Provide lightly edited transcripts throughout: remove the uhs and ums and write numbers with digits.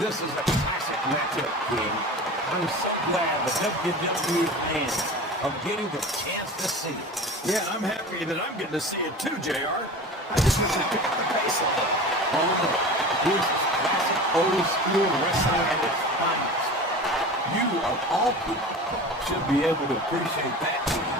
This is a classic matchup, King. I'm so glad the WWE fans are getting the chance to see it. Yeah, I'm happy that I'm getting to see it too, JR. I just wish they'd pick up the pace a little. Oh no, this is classic old school wrestling at its finest. You, of all people, should be able to appreciate that, King.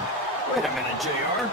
Wait a minute, JR.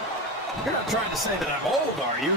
You're not trying to say that I'm old, are you?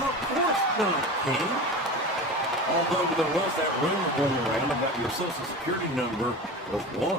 Of course not, King. Although there was that rumor going around about your social security number was 1.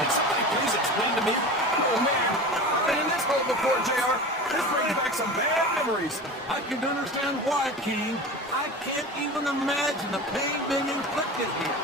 Can somebody please explain to me? Oh man, I've been in this hole before, JR. This brings back some bad memories. I can understand why, King. I can't even imagine the pain being inflicted here.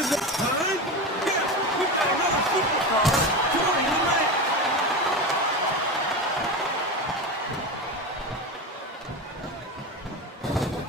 Is it time? Yes, we've got another superstar joining the match.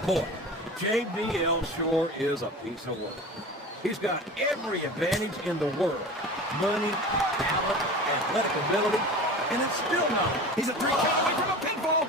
Boy, JBL sure is a piece of work. He's got every advantage in the world. Money, talent, athletic ability, and it's still not. He's a 3 count away from a pinfall.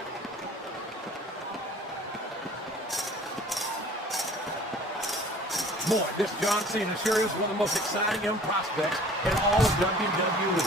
Boy, this John Cena sure is one of the most exciting young prospects in all of WWE.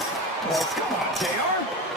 Oh, come on, JR.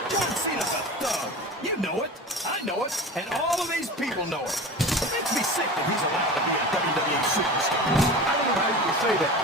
John Cena's a thug. You know it. I know it. And all of these people know it. It makes me sick that he's allowed to be a WWE superstar. I don't know how you can say that.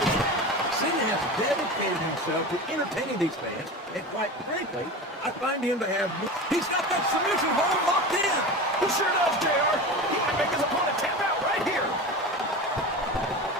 Cena has dedicated himself to entertaining these fans, and quite frankly, I find him to have... He's got that submission hold locked in. He sure does, JR. He can make his opponent tap out right here.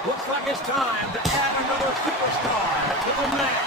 Looks like it's time to add another superstar to the match.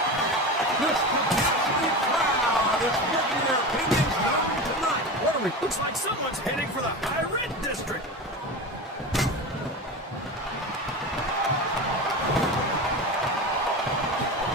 This capacity crowd is getting their opinions known tonight. What are we... Looks like someone's heading for the high red district.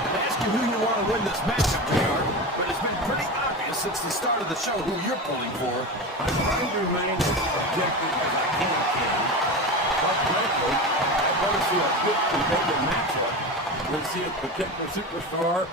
I asked you who you want to win this matchup, JR, but it's been pretty obvious since the start of the show who you're pulling for. I'm trying to remain as objective as I can, Ken. But frankly, I'd rather see a quick competitive matchup than see a particular superstar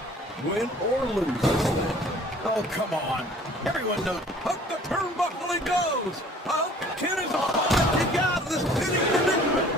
win or lose this thing. Oh, come on. Everyone knows. Up the turnbuckle he goes. I hope Ken is on to get out of this pity predicament.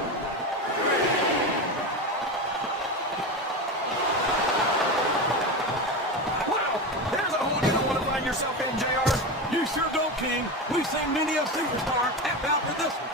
Wow, there's a hole you don't want to find yourself in, JR. You sure don't, King. We've seen many a superstar tap out for this one.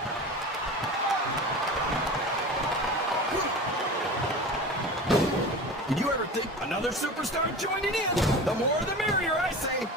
Did you ever think another superstar joining in? The more the merrier, I say.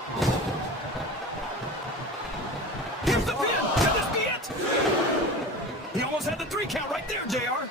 Here's the pin. Could this be it? He almost had the 3 count right there, JR.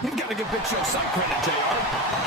You've got to give Big Show some credit, JR.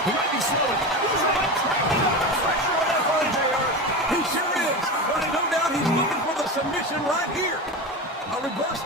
He might be slow at he's right track. Pressure on that one, JR. He sure is. But no doubt he's looking for the submission right here. A reversal.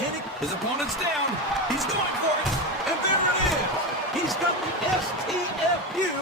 Can he? His opponent's down. He's going for it. And there it is. He's got the STFU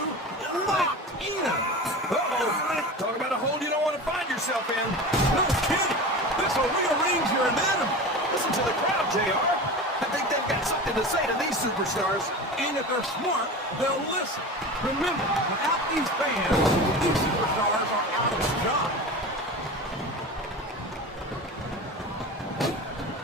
locked in. Uh-oh. Talk about a hole you don't want to find yourself in. No kidding. This will rearrange your anatomy. Listen to the crowd, JR. I think they've got something to say to these superstars. And if they're smart, they'll listen. Remember, without these fans, these superstars are out of a job.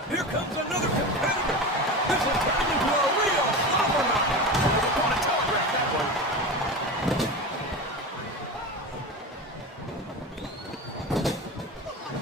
Here comes another competitor. This will turn into a real slobber knocker. I want to telegraph that one.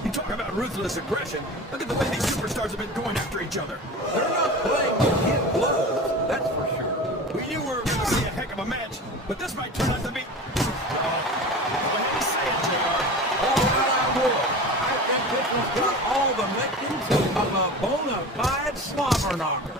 You talk about ruthless aggression. Look at the way these superstars have been going after each other. They're not playing with kid gloves, that's for sure. We knew we were going to see a heck of a match, but this might turn out to be... Go ahead and say it, JR. Oh, well, I will. I think this one's got all the makings of a bona fide slobber knocker.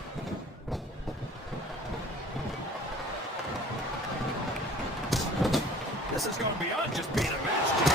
This is going beyond just being a match, JR.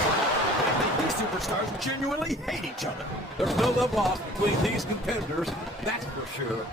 I think these superstars genuinely hate each other. There's no love lost between these contenders, that's for sure.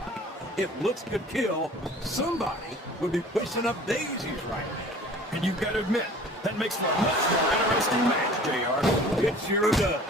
If looks could kill, somebody would be pushing up daisies right now. And you've got to admit, that makes for a much more interesting match, JR. It sure does.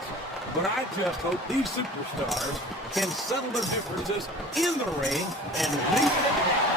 But I just hope these superstars can settle their differences in the ring and leave it at that.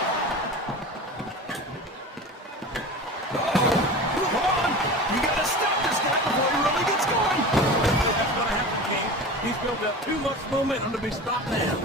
Come on! You gotta stop this guy before he really gets going! That's gonna happen, King. He's built up too much momentum to be stopped now.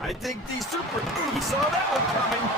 I think he saw that one coming.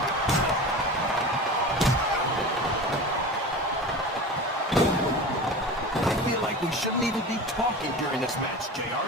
I feel like we shouldn't even be talking during this match, JR.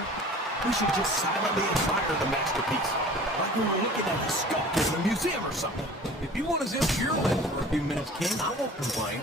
We should just silently admire the masterpiece. Like we were looking at a sculpture in a museum or something. If you want to zip your lip for a few minutes, King, I won't complain.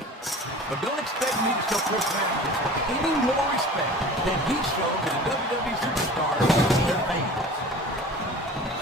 But don't expect me to show Chris Matthews any more respect than he showed to the WWE superstars and their fans.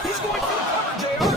He's going for the cover, JR.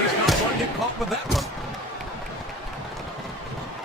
He's not going to get caught with that one.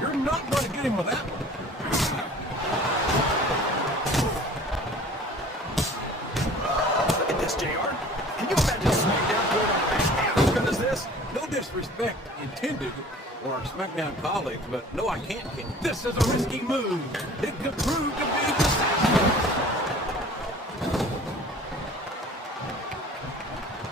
You're not going to get him with that one. Look at this, JR. Can you imagine SmackDown going on as good as this? No disrespect intended or our SmackDown colleagues, but no, I can't, King. This is a risky move. It could prove to be disastrous.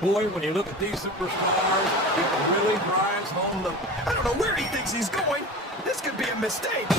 Boy, when you look at these superstars, it really drives home the... I don't know where he thinks he's going. This could be a mistake. I'm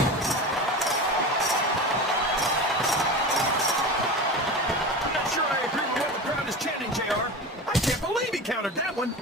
not sure I agree with what the crowd is chanting, JR. I can't believe he countered that one.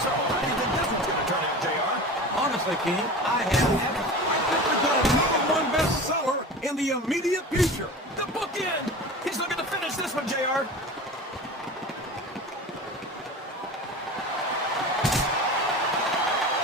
So, how do you think this one's going to turn out, JR? Honestly, King, I think we've got a #1 bestseller in the immediate future. The bookend! He's looking to finish this one, JR.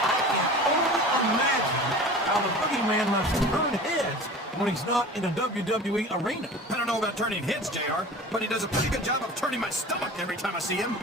I can only imagine how the Boogeyman must turn heads when he's not in a WWE arena. I don't know about turning heads, JR, but he does a pretty good job of turning my stomach every time I see him.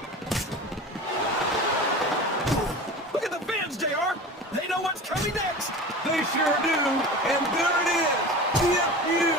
Look at the fans, JR. They know what's coming next. They sure do, and there it is. DFU,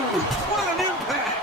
what an impact.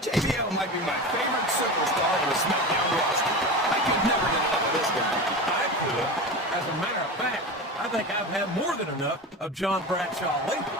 JBL might be my favorite superstar in the SmackDown roster. I could never get enough of this guy. I could. As a matter of fact, I think I've had more than enough of John Bradshaw lately.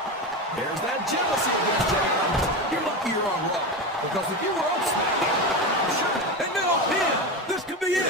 There's that jealousy again, JR. You're lucky you're on Raw, because if you were on SmackDown, I'm sure. And now, him, this could be it.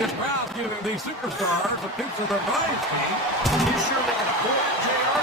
This crowd's giving these superstars a piece of their minds, King. You sure they can afford it, JR?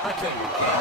I tell you, King,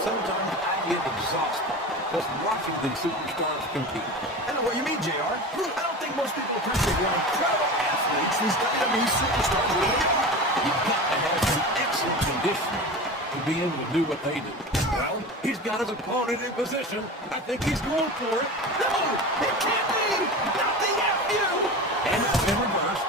sometimes I get exhausted just watching these superstars compete. I know what you mean, JR. I don't think most people appreciate what incredible athletes these WWE superstars really are. You've got to have some excellent conditioning to be able to do what they do. Well, He's got his opponent in position. I think he's going for it. no, it can't be. Not the FU. And it's been reversed.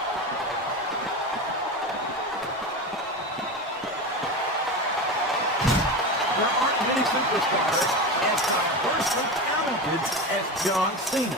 There aren't many superstars as diversely talented as John Cena.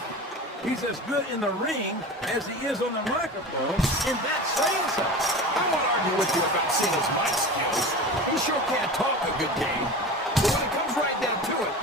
He's as good in the ring as he is on the microphone, and that's saying something. I won't argue with you about Cena's mic skills. He sure can't talk a good game. But when it comes right down to it,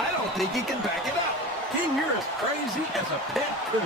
I don't think he can back it up. King, you're as crazy as a pet coon.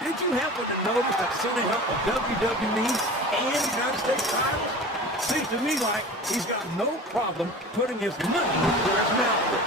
Did you happen to notice that Cena helped the WWE and United States titles? Seems to me like he's got no problem putting his money where his mouth is.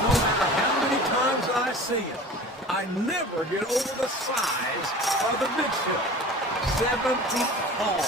No matter how many times I see him, I never get over the size of the Big Show. 7 feet tall,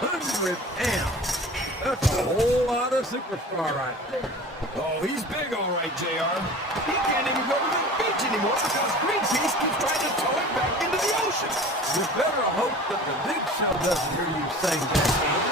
500 pounds. That's a whole lot of superstar right there. Oh, he's big all right, JR. He can't even go to the beach anymore because Greenpeace keeps trying to tow him back into the ocean. You better hope that the Big Show doesn't hear you saying that, King.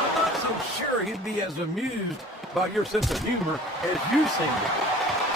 I'm not so sure he'd be as amused by your sense of humor as you seem to be.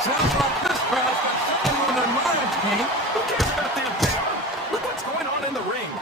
Sounds like this crowd's got something on their minds, King. Who cares about them, JR? Look what's going on in the ring.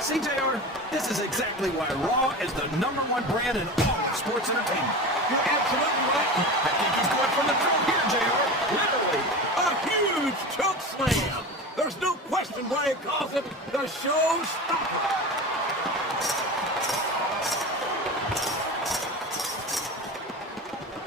See, JR, this is exactly why Raw is the #1 #1 brand in all of sports entertainment. You're absolutely right. I think he's going for the thrill here, JR. Literally. A huge choke slam. There's no question why he calls it the showstopper.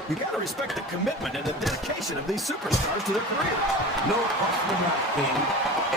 You gotta respect the commitment and the dedication of these superstars to their careers. No question about it, King.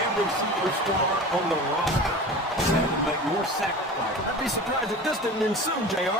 Every superstar on the roster has had to make more sacrifices. I'd be surprised if this didn't end soon, JR.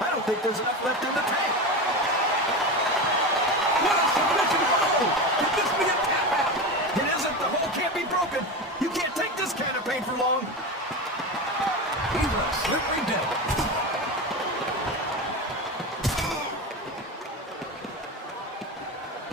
I don't think there's enough left in the tank. What a submission hold! Could this be a tap out? It isn't. The hole can't be broken. You can't take this kind of pain for long. He's a slippery devil.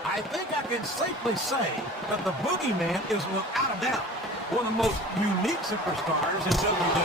I think I can safely say that the Boogeyman is without a doubt one of the most unique superstars in WWE.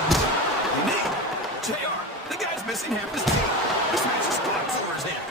Unique? JR, the guy's missing half his teeth. This match is gloves over his head.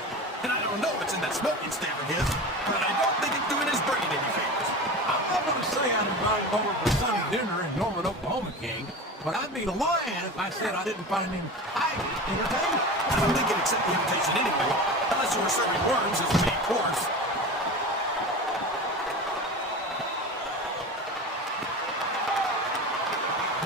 And I don't know what's in that smoking stand of his, but I don't think it's doing his brain any favors. I'm not going to say I'd invite him over for Sunday dinner in Norman, Oklahoma, King, but I'd be lying if I said I didn't find him highly entertaining. I don't think he'd accept the invitation anyway, unless you were serving worms as the main course.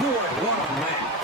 Boy, what a match.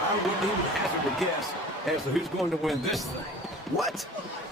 I wouldn't even hazard a guess as to who's going to win this thing. What?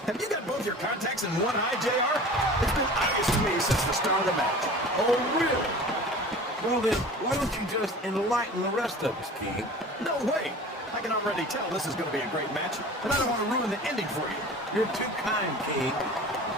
Have you got both your contacts in one eye, JR? It's been obvious to me since the start of the match. Oh, really? Well then, why don't you just enlighten the rest of us, King? No way. I can already tell this is going to be a great match, and I don't want to ruin the ending for you. You're too kind, King.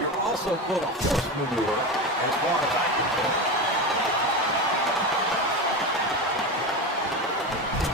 You're also full of horse manure, as far as I can tell.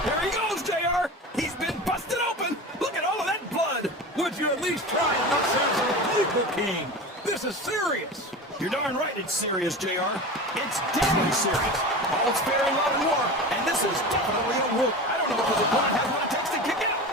There he goes, JR! He's been busted open! Look at all of that blood! Would you at least try and not sound so political, King? This is serious. You're darn right it's serious, JR. It's definitely serious. All's fair in love and war, and this is definitely a whoop. I don't know if his opponent has what it takes to kick out.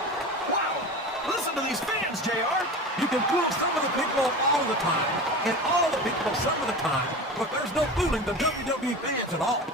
Wow! Listen to these fans, JR! You can fool some of the people all the time, and all of the people some of the time, but there's no fooling the WWE fans at all.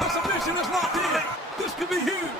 The submission is locked in. This could be huge.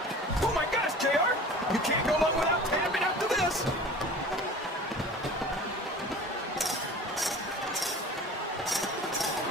Oh my gosh, JR! You can't go long without tapping after this!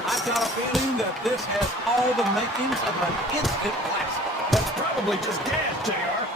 I've got a feeling that this has all the makings of an instant classic. That's probably just gas, JR.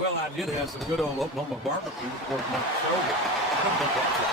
Well, I did have some good old Oklahoma barbecue before my show, but I don't think that's it.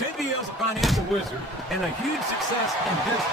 JBL's a financial wizard and a huge success in business.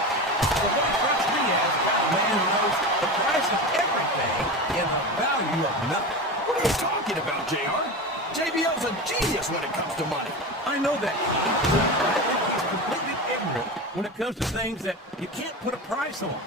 So what strikes me as a man who knows the price of everything and the value of nothing. What are you talking about, JR? JBL's a genius when it comes to money. I know that. I think he's completely ignorant when it comes to things that you can't put a price on.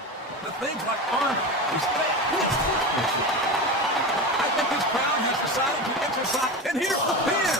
The things like honor, respect, and sportsmanship. I think this crowd has decided to exercise, and here's the pin.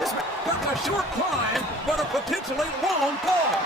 That's a short climb, but a potentially long fall.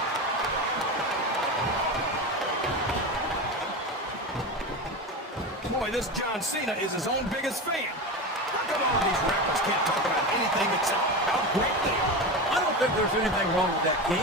Boy, this John Cena is his own biggest fan. How come all of these rappers can't talk about anything except how great they are? I don't think there's anything wrong with that, King.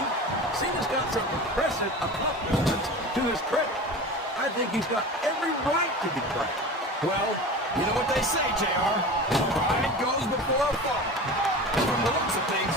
Cena's got some impressive accomplishments to his credit. I think he's got every right to be proud. Well, you know what they say, JR. Pride goes before a fall. From the looks of things,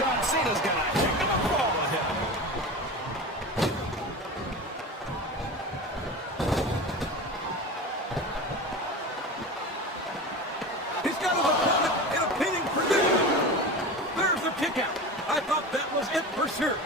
John Cena's got a heck of a fall ahead of him. He's got his opponent in a pinning predicament. There's the kick out. I thought that was it for sure.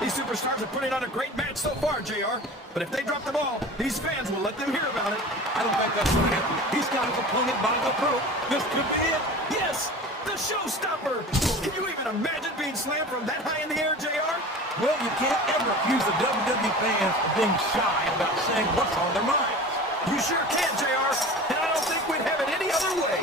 These superstars are putting on a great match so far, JR. But if they drop the ball, these fans will let them hear about it. I don't think that's going to happen. He's got his opponent by the throat. This could be it. Yes! The showstopper! Can you even imagine being slammed from that high in the air, JR? Well, you can't ever accuse the WWE fans of being shy about saying what's on their minds. You sure can, JR. And I don't think we'd have it any other way.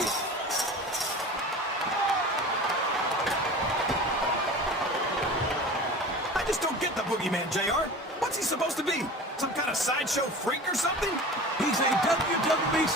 I just don't get the Boogeyman, JR. What's he supposed to be? Some kind of sideshow freak or something? He's a WWE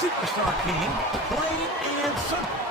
King, plain and simple.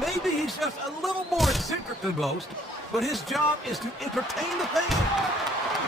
Maybe he's just a little more eccentric than most, but his job is to entertain the fans.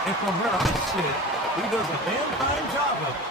And from where I sit, he does a damn fine job of it.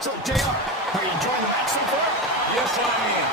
So, JR, are you enjoying the match so far? Yes, I am.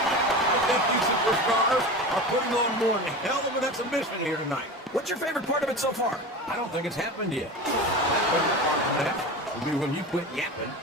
I think these superstars are putting on one hell of an exhibition here tonight. What's your favorite part of it so far? I don't think it's happened yet. That favorite part of that will be when you quit yapping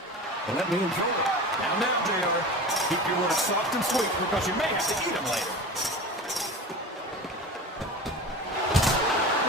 and let me enjoy it. Now, JR, keep your words soft and sweet because you may have to eat them later.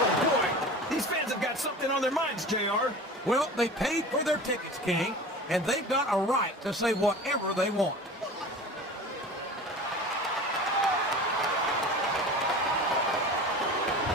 Oh, boy, these fans have got something on their minds, JR. Well, they paid for their tickets, King, and they've got a right to say whatever they want.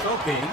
So, King,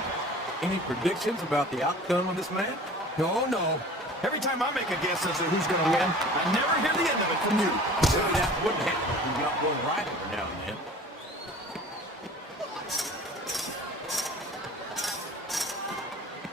any predictions about the outcome of this match? No. Every time I make a guess as to who's going to win, I never hear the end of it from you. Well, that wouldn't happen if you got one right every now and then.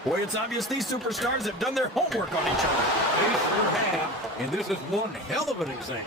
Boy, it's obvious these superstars have done their homework on each other. They sure have, and this is one hell of an exam.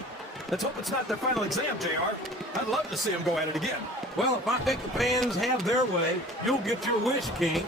Let's hope it's not their final exam, JR. I'd love to see them go at it again. Well, if I think the fans have their way, you'll get your wish, King.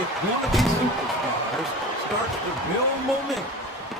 If one of these superstars starts to build momentum,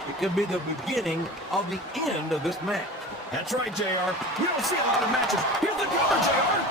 it could be the beginning of the end of this match. That's right, JR. We don't see a lot of matches. Here's the cover, JR.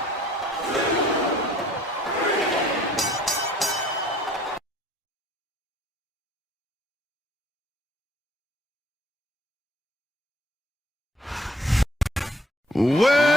Well,